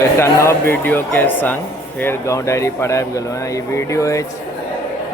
एक नव वीडियो के संग फिर गाँव डायरी पर आबि गेलहुँ हैं। ई वीडियो अछि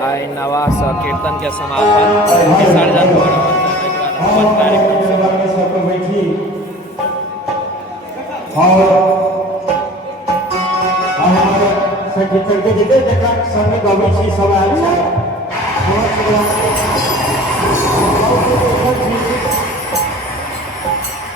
आइ नवा सँ कीर्तन के समापन विसर्जन भऽ रहल छै। ताहि दुआरे अपन कार्यक्रम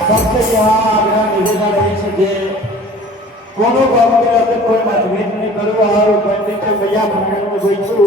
सबसे यहाँ आग्रह निवेदन है जे कोनो बात के लिए कोई मतभेद नहीं करो और पंडित के भैया मंडल में बैठू।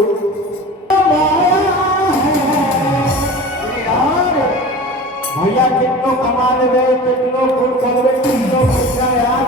भैया कितनो कमा ले कितनो फूल करवे कितनो पैसा यार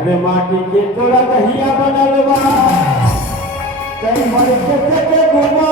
अरे माटी के तोरा दहिया बनल बा कई मरके के गुमा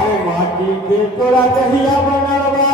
अरे माटी के तोरा दहिया बनल बा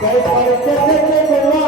कई मरके के गुमा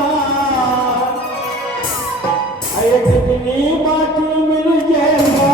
एक दिनी माटी मिल जाएगा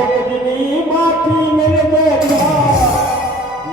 एक दिनी माटी मिल जाएगा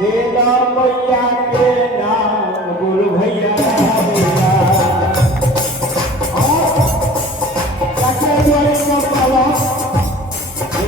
लेला मैया के नाम गुरु भैया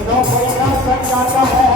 जाता है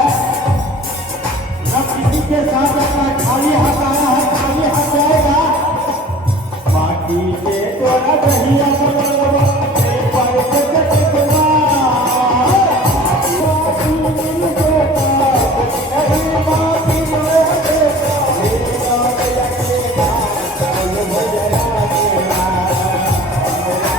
न किसी के साथ अपना खाली हाथ आया है खाली हाथ जाएगा माटी के तोरा दहिया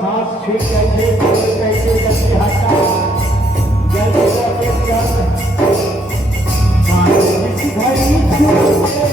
सांस छूट कैसे कैसे जल्दी हटा जल्दी भाई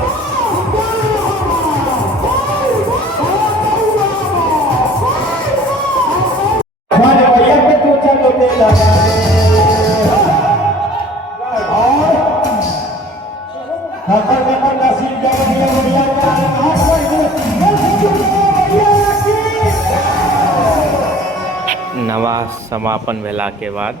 नवा समापन भेला के बाद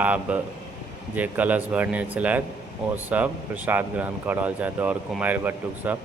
आब जे कलश भरने छलथि ओ सब प्रसाद ग्रहण कऽ रहल छथि और कुमारि बटुक सब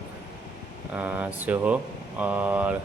सेहो। और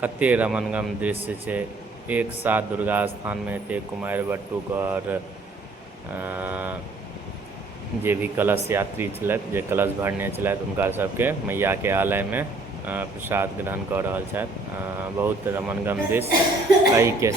कते रमणगम दृश्य छै, एक साथ दुर्गा स्थान में एते कुमारि बटुक और जे भी कलश यात्री छलथि, जे कलश भरने छलथि, हुनका सबके मैया के आलय में प्रसाद ग्रहण कऽ रहल छथि। बहुत रमणगम दृश्य, एहिके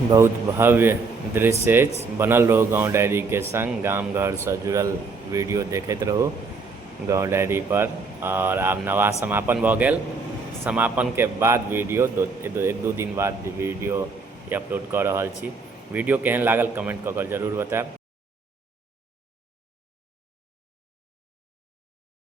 बहुत भव्य दृश्य अछि। बनल रहू गाँव डायरी के संग, गाम घर से जुड़ल वीडियो देखैत रहू गाँव डायरी पर। और आब नवा समापन भऽ गेल। समापन के बाद वीडियो एक दो दिन बाद वीडियो अपलोड कऽ रहल छी। वीडियो केहन लागल कमेंट कऽ कऽ जरूर बताएब।